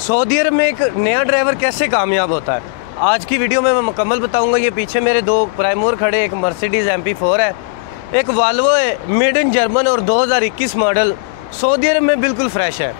Saudi अरब में एक नया ड्राइवर कैसे कामयाब होता है, आज की वीडियो में मैं मुकम्मल बताऊंगा। ये पीछे मेरे दो प्राइमोर खड़े, एक मर्सिडीज़ MP4 है, एक वाल्वो है मेड इन जर्मन और 2021 मॉडल, सऊदी अरब में बिल्कुल फ्रेश है।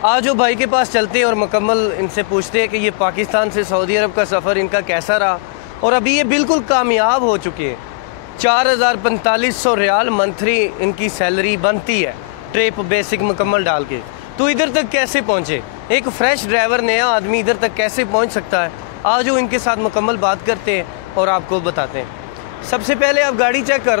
आज वो भाई के पास चलते हैं और मुकम्मल इनसे पूछते हैं कि ये पाकिस्तान से सऊदी अरब का सफ़र इनका कैसा रहा, और अभी ये बिल्कुल कामयाब हो चुके हैं। 4,4500 रियाल मंथली इनकी सैलरी बनती है, ट्रिप बेसिक मुकम्मल डाल के। तो इधर तक कैसे पहुँचे, एक फ़्रेश ड्राइवर नया आदमी इधर तक कैसे पहुँच सकता है, आज वो इनके साथ मुकम्मल बात करते हैं और आपको बताते हैं। सबसे पहले आप गाड़ी चेक कर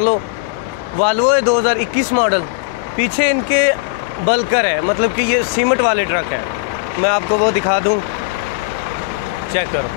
लो, वाल्वो है 2021 मॉडल, पीछे इनके बल्कर है, मतलब कि ये सीमेंट वाले ट्रक है। मैं आपको वो दिखा दूं, चेक करो।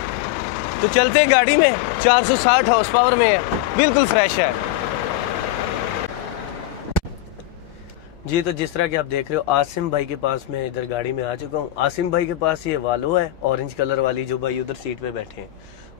तो चलते हैं गाड़ी में, 460 हॉर्स पावर में है, बिल्कुल फ्रेश है जी। तो जिस तरह कि आप देख रहे हो, आसिम भाई के पास मैं इधर गाड़ी में आ चुका हूँ। आसिम भाई के पास ये वाल्वो है, ऑरेंज कलर वाली, जो भाई उधर सीट पे बैठे हैं,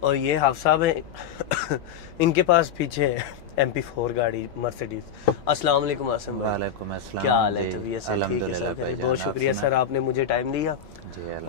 और ये हाफ साहब हैं इनके पास पीछे है MP4 गाड़ी मर्सिडीज। अस्सलाम वालेकुम आसिम भाई। वालेकुम अस्सलाम। क्या हाल है? तबीयत अल्हम्दुलिल्लाह भाई, बहुत शुक्रिया सर, आपने मुझे टाइम दिया।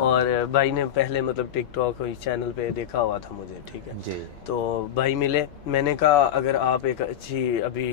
और भाई ने पहले मतलब टिकटॉक चैनल पे देखा हुआ था मुझे, ठीक है जी। तो भाई मिले, मैंने कहा अगर आप एक अच्छी अभी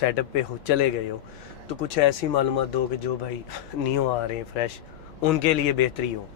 सेटअप पे हो चले गए हो तो कुछ ऐसी मालूमात दो कि जो भाई न्यू आ रहे हैं फ्रेश, उनके लिए बेहतरी हो।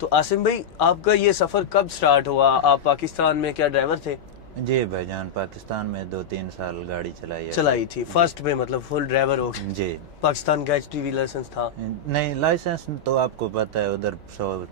तो आसिम भाई, आपका ये सफ़र कब स्टार्ट हुआ? आप पाकिस्तान में क्या ड्राइवर थे? जी भाईजान, पाकिस्तान में 2-3 साल गाड़ी चलाई थी फर्स्ट में, मतलब फुल ड्राइवर हो गए जी। पाकिस्तान का HTV लाइसेंस था? नहीं, लाइसेंस तो आपको पता है उधर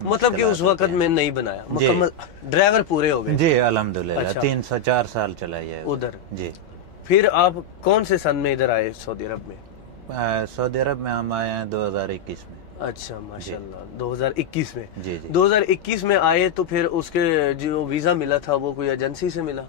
मतलब कि उस वक्त में नहीं बनाया, मुकम्मल ड्राइवर पूरे हो गए जी अल्हम्दुलिल्लाह। अच्छा। 304 साल चलाई है उधर जी। फिर आप कौन से सन में इधर आए सऊदी अरब में? सऊदी अरब में हम आए हैं 2021 में। अच्छा माशाल्लाह, 2021 में जी जी। 2021 में आए तो फिर उसके जो वीज़ा मिला था वो कोई एजेंसी से मिला?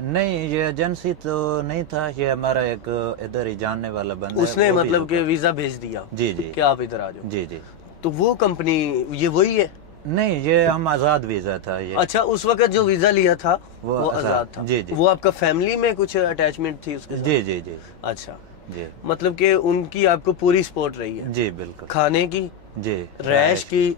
नहीं, ये एजेंसी तो नहीं था, ये हमारा एक इधर ही जानने वाला बंदा, उसने मतलब कि वीज़ा भेज दिया जी जी कि आप इधर आ जाओ। जी जी। तो वो कंपनी ये वही है? नहीं, ये हम आज़ाद वीज़ा था ये। अच्छा, उस वक्त जो वीज़ा लिया था वो आज़ाद था जी जी। वो आपका फैमिली में कुछ अटैचमेंट थी उसके साथ? जी जी जी। अच्छा जी, मतलब कि उनकी आपको पूरी सपोर्ट रही है? जी बिल्कुल। खाने की जी, रैश की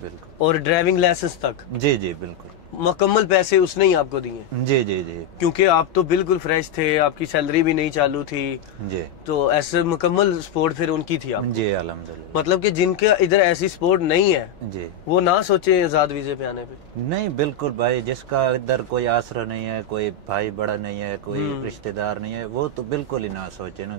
बिल्कुल, और ड्राइविंग लाइसेंस तक? जी जी बिल्कुल। मुकम्मल पैसे उसने ही आपको दिए? जी जी जी। क्योंकि आप तो बिल्कुल फ्रेश थे, आपकी सैलरी भी नहीं चालू थी जी, तो ऐसे मुकम्मल सपोर्ट फिर उनकी थी आपको? जी अल्हम्दुलिल्लाह। मतलब कि जिनके इधर ऐसी सपोर्ट नहीं है जी, वो ना सोचे आजाद वीजे पे आने पे? नहीं बिल्कुल भाई, जिसका इधर कोई आसरा नहीं है, कोई भाई बड़ा नहीं है, कोई रिश्तेदार नहीं है, वो तो बिल्कुल ही ना सोचे ना।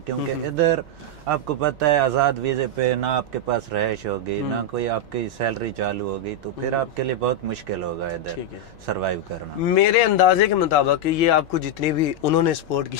क्योंकि इधर आपको पता है आजाद वीजे पे ना आपके पास रहायश होगी, ना कोई आपकी सैलरी चालू होगी, तो फिर आपके लिए बहुत मुश्किल होगा इधर सरवाइव करना। मेरे अंदाजे के मुताबिक ये आपको जितनी भी उन्होंने सपोर्ट की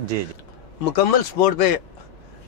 जी जी, मुकम्मल सपोर्ट पे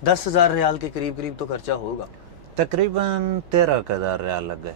10,000 रियाल के करीब करीब तो खर्चा होगा? तकरीबन 13,000 रियाल लग गए।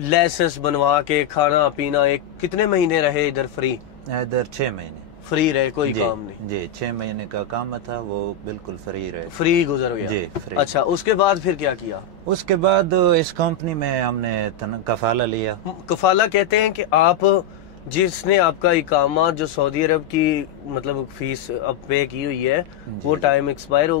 लाइसेंस बनवा के, खाना पीना, एक कितने महीने रहे इधर फ्री? इधर 6 महीने फ्री रहे, कोई काम नहीं? जी, 6 महीने का काम था, वो बिल्कुल फ्री रहे, फ्री गुजर गया जी फ्री। अच्छा, उसके बाद फिर क्या किया? उसके बाद इस कंपनी में हमने कफाला लिया। कफाला कहते हैं कि आप जिसने आपका इकामा जो सऊदी अरब की मतलब फीस अब पे की हुई है वो टाइम एक्सपायर हो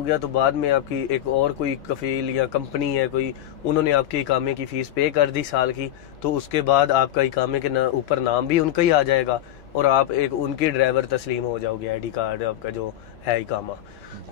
गया, तो बाद में आपकी एक और कोई कफील या कंपनी है कोई, उन्होंने आपके इकामे की फीस पे कर दी साल की, तो उसके बाद आपका इकामे के ऊपर नाम भी उनका ही आ जाएगा और आप एक उनके ड्राइवर तस्लीम हो जाओगे, ID कार्ड आपका जो है इकामा।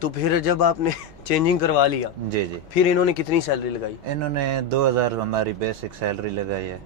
तो फिर जब आपने चेंजिंग करवा लिया जी जी, फिर इन्होंने कितनी सैलरी लगाई? इन्होंने 2,000 हमारी बेसिक सैलरी लगाई है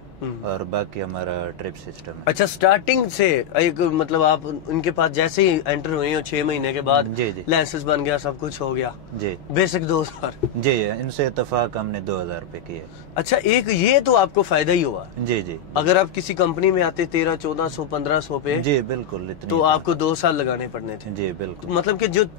और बाकी हमारा ट्रिप सिस्टम है। अच्छा, स्टार्टिंग से एक मतलब आप उनके पास जैसे ही एंटर हुए हो 6 महीने के बाद जी जी, लाइसेंस बन गया, सब कुछ हो गया जी, बेसिक 2,000? जी, इनसे इत्तेफाक हमने 2,000 रुपए किए। अच्छा, एक ये तो आपको फायदा ही हुआ। जी जी, अगर आप किसी कंपनी में आते 1300, 1400, 1500 पे, जी बिल्कुल, इतनी तो आपको 2 साल लगाने पड़ने थे। जी बिल्कुल। तो मतलब कि जो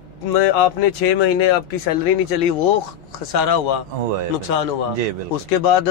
आपने 6 महीने आपकी सैलरी नहीं चली, वो खसारा हुआ है, नुकसान हुआ जी बिल्कुल। उसके बाद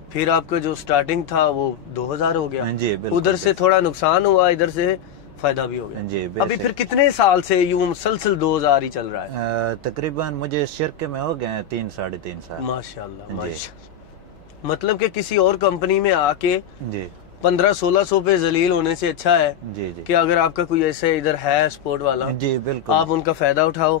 फिर आपका जो स्टार्टिंग था वो 2,000 हो गया जी बिल्कुल। उधर से थोड़ा नुकसान हुआ, इधर से फायदा भी हो गया जी। अभी फिर कितने साल से यूं मुसलसल 2,000 ही चल रहा है? तकरीबन मुझे शिरके में हो गए 3 साढ़े 3 साल। माशाल्लाह माशाल्लाह। मतलब कि किसी और कंपनी में आके जी 1500-1600 पे जलील होने से अच्छा है जी जी, कि अगर आपका कोई ऐसे इधर है स्पोर्ट वाला, जी बिल्कुल, आप उनका फायदा उठाओ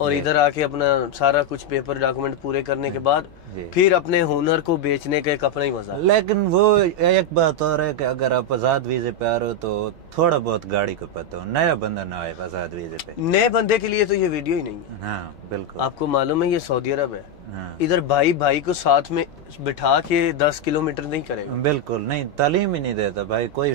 और इधर आके अपना सारा कुछ पेपर डॉक्यूमेंट पूरे करने के बाद جی پھر اپنے ہنر کو بیچنے کا ایک اپنا ہی مزہ ہے. لیکن وہ ایک بات اور ہے کہ اگر آپ آزاد ویزے پہ آ رہے ہو تو تھوڑا بہت گاڑی کو پتہ ہو, نیا بندہ نہ آئے آزاد ویزے پہ. نئے بندے کے لیے تو یہ ویڈیو ہی نہیں ہے. ہاں بالکل. آپ کو معلوم ہے یہ سعودی عرب ہے, ہاں ادھر بھائی کو ساتھ میں بٹھا کے 10 کلومیٹر نہیں کرے گا. بالکل نہیں, تعلیم ہی نہیں دیتا بھائی, کوئی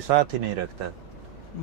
ساتھ ہی نہیں رکھتا.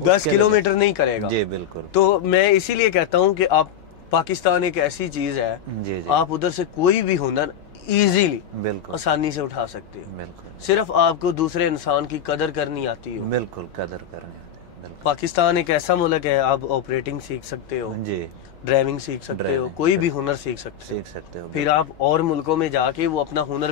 10 کلومیٹر نہیں کرے گا. جی بالکل. تو میں اسی لیے کہتا ہوں کہ آپ, پاکستان ایک ایسی چیز ہے, جی جی آپ ادھر سے کوئی بھی ہنر ایزیلی بالکل آسانی سے اٹھا سکتے ہو. بالکل صرف آپ کو دوسرے انسان کی قدر کرنی آتی ہو. بالکل قدر کرنے آتے ہیں. پاکستان ایک ایسا ملک ہے, آپ آپریٹنگ سیکھ سکتے ہو, جی ڈرائیونگ سیکھ سکتے ہو, کوئی بھی ہنر سیکھ سکتے ہو. سیکھ سکتے ہو. پھر آپ اور ملکوں میں جا کے وہ اپنا ہنر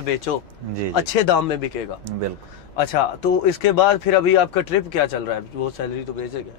بیچو, جی اچھے دام میں بکے گا. بالکل. اچھا, تو اس کے بعد پھر ابھی آپ کا ٹرپ کیا چل رہا ہے؟ وہ سیلری تو بھیجے گا.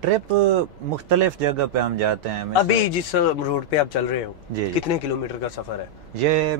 ٹرپ مختلف جگہ پہ ہم جاتے ہیں. ابھی جس روڈ پہ آپ چل رہے ہو جی کتنے کلومیٹر کا سفر ہے؟ یہ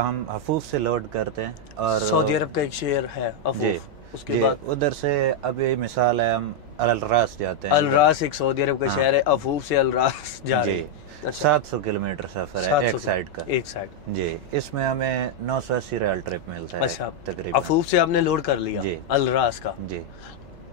ہم حفوف سے لوڈ کرتے ہیں, اور سعودی عرب کا ایک شہر ہے جی, اس کے بعد ادھر سے ابھی مثال ہے ہم الراس جاتے ہیں. الراس ایک سعودی عرب کا شہر ہے, افوف سے الراس جا رہے جی, ہیں. 700 کلومیٹر سفر ہے ایک سائڈ کا. ایک سائڈ. جی, اس میں ہمیں 980 ریال ٹرپ ملتا ہے. اچھا, تقریباً افوف سے آپ نے لوڈ کر لیا جی الراس کا, جی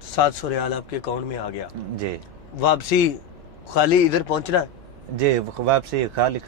700 ریال آپ کے اکاؤنٹ میں آ گیا. جی واپسی خالی ادھر پہنچنا ہے؟ جی, واپسی خالی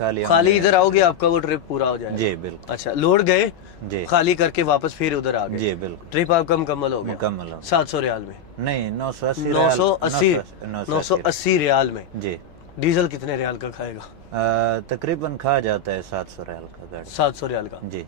ادھر آؤ گے آپ کا وہ ٹرپ پورا ہو جائے گا. جی بالکل. اچھا, لوڈ گئے جی خالی کر کے واپس پھر ادھر آ گئے. جی بالکل. ٹرپ آپ کا مکمل ہو گیا مکمل ہو 700 ریال میں؟ نہیں, 980 ریال میں. جی. ڈیزل کتنے ریال کا کھائے گا؟ تقریباً کھا جاتا ہے 700 ریال کا گاڑی. 700 ریال کا. جی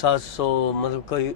700 مطلب کوئی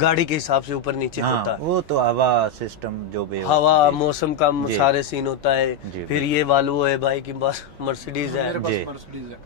گاڑی کے حساب سے اوپر نیچے ہوتا ہے. وہ تو ہوا سسٹم جو بھی ہوا موسم کا سارے سین ہوتا ہے. پھر یہ والوو ہے بھائی کے پاس, مرسیڈیز ہے.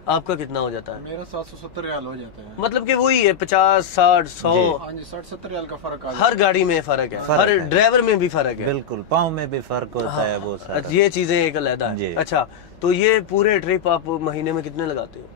آپ کا کتنا ہو جاتا ہے؟ میرا 770 ریال ہو جاتا ہے. مطلب کہ وہی ہے 50 60 100. ہاں جی, 60-70 ریال کا فرق. ہر گاڑی میں فرق ہے, ہر ڈرائیور میں بھی فرق ہے. بالکل, پاؤں میں بھی فرق ہوتا ہے وہ سارا. یہ چیزیں ایک علیحدہ ہے. اچھا, تو یہ پورے ٹرپ آپ مہینے میں کتنے لگاتے ہو؟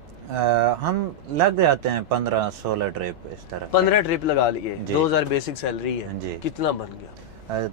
ہم لگ جاتے ہیں 15-16 ٹرپ اس طرح. 15 ٹرپ لگا لیے, 2000 بیسک سیلری ہے. جی. کتنا بن گیا؟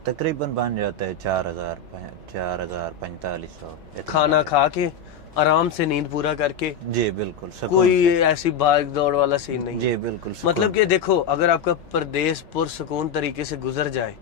تقریباً بن جاتا ہے 4500. کھانا کھا کے آرام سے نیند پورا کر کے. جی بالکل. کوئی ایسی بھاگ دوڑ والا سین نہیں. جی بالکل. مطلب کہ دیکھو, اگر آپ کا پردیس پرسکون طریقے سے گزر جائے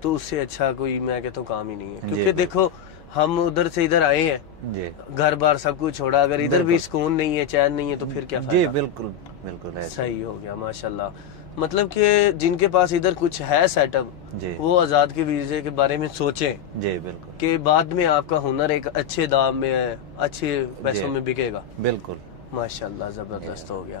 تو اس سے اچھا کوئی میں کہتا ہوں کام ہی نہیں ہے. کیونکہ دیکھو ہم ادھر سے ادھر آئے ہیں, جی گھر بار سب کچھ چھوڑا, اگر ادھر بھی سکون نہیں ہے, چین نہیں ہے, تو پھر کیا فائدہ؟ جی بالکل بالکل. صحیح ہو گیا ماشاءاللہ. مطلب کہ جن کے پاس ادھر کچھ ہے سیٹ اپ, جی وہ آزاد کے ویزے کے بارے میں سوچیں. جی بالکل. کہ بعد میں آپ کا ہنر ایک اچھے دام میں ہے, اچھے پیسوں میں بکے گا. بالکل ماشاءاللہ, زبردست ہو گیا.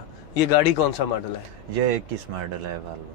یہ گاڑی کون سا ماڈل ہے؟ یہ 21 ماڈل ہے والوو.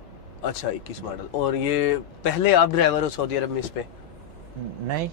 اچھا 21 ماڈل. اور یہ پہلے آپ ڈرائیور ہو سعودی عرب میں اس پہ؟ نہیں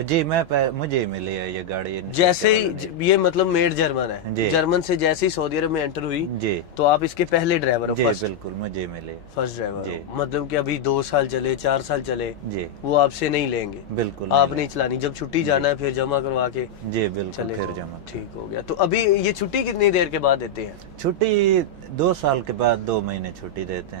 جی, مجھے ملی ہے یہ گاڑی. جیسے ہی یہ مطلب میڈ جرمن ہے, جرمن سے جیسے ہی سعودی عرب میں انٹر ہوئی جی تو آپ اس کے پہلے ڈرائیور ہو؟ جی بالکل, مجھے ملے فرسٹ ڈرائیور ہو. مطلب کہ ابھی 2 سال چلے, 4 سال چلے, جی وہ آپ سے نہیں لیں گے. بالکل آپ نہیں چلانی, جب چھٹی جانا ہے پھر جمع کروا کے. جی بالکل, پھر جمع. ٹھیک ہو گیا. تو ابھی یہ چھٹی کتنی دیر کے بعد دیتے ہیں؟ چھٹی 2 سال کے بعد 2 مہینے چھٹی دیتے ہیں.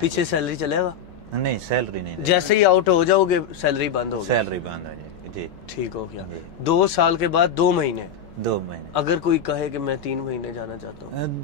پیچھے سیلری چلے گا؟ نہیں, سیلری نہیں. جیسے ہی آؤٹ ہو جاؤ گے سیلری بند ہوگی؟ سیلری بند ہو جائے گی. جی ٹھیک ہو گیا. 2 سال کے بعد 2 مہینے. 2 مہینے. اگر کوئی کہے کہ میں 3 مہینے جانا چاہتا ہوں؟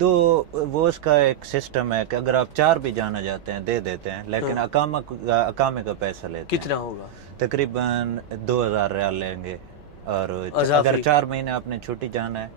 وہ اس کا ایک سسٹم ہے کہ اگر آپ 4 بھی جانا چاہتے ہیں دے دیتے ہیں, لیکن اقامے کا پیسہ لیتے ہیں. کتنا ہوگا؟ تقریباً 2000 ریال لیں گے. اور اگر 4 مہینے آپ نے چھٹی جانا ہے,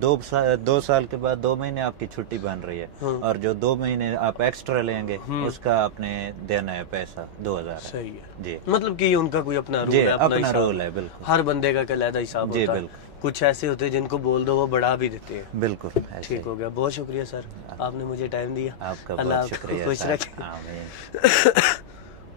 2 سال کے بعد 2 مہینے آپ کی چھٹی بن رہی ہے, اور جو 2 مہینے آپ ایکسٹرا لیں گے اس کا آپ نے دینا ہے پیسہ 2000. صحیح ہے. جی, مطلب کہ یہ ان کا کوئی اپنا رول جی ہے, اپنا رول ہے. بالکل, ہر بندے کا علیحدہ حساب جی ہوتا ہے. بالکل. کچھ ایسے ہوتے ہیں جن کو بول دو وہ بڑھا بھی دیتے ہیں. بالکل. ٹھیک ہو گیا. بہت شکریہ سر, آپ نے مجھے ٹائم دیا. آپ کا اللہ بہت آپ کو شکریہ. خوش رکھے.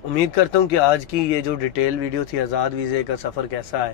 امید کرتا ہوں کہ آج کی یہ جو ڈیٹیل ویڈیو تھی آزاد ویزے کا سفر کیسا ہے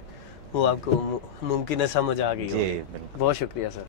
وہ آپ کو ممکن ہے سمجھ آ گئی. جی بالکل. بہت شکریہ سر.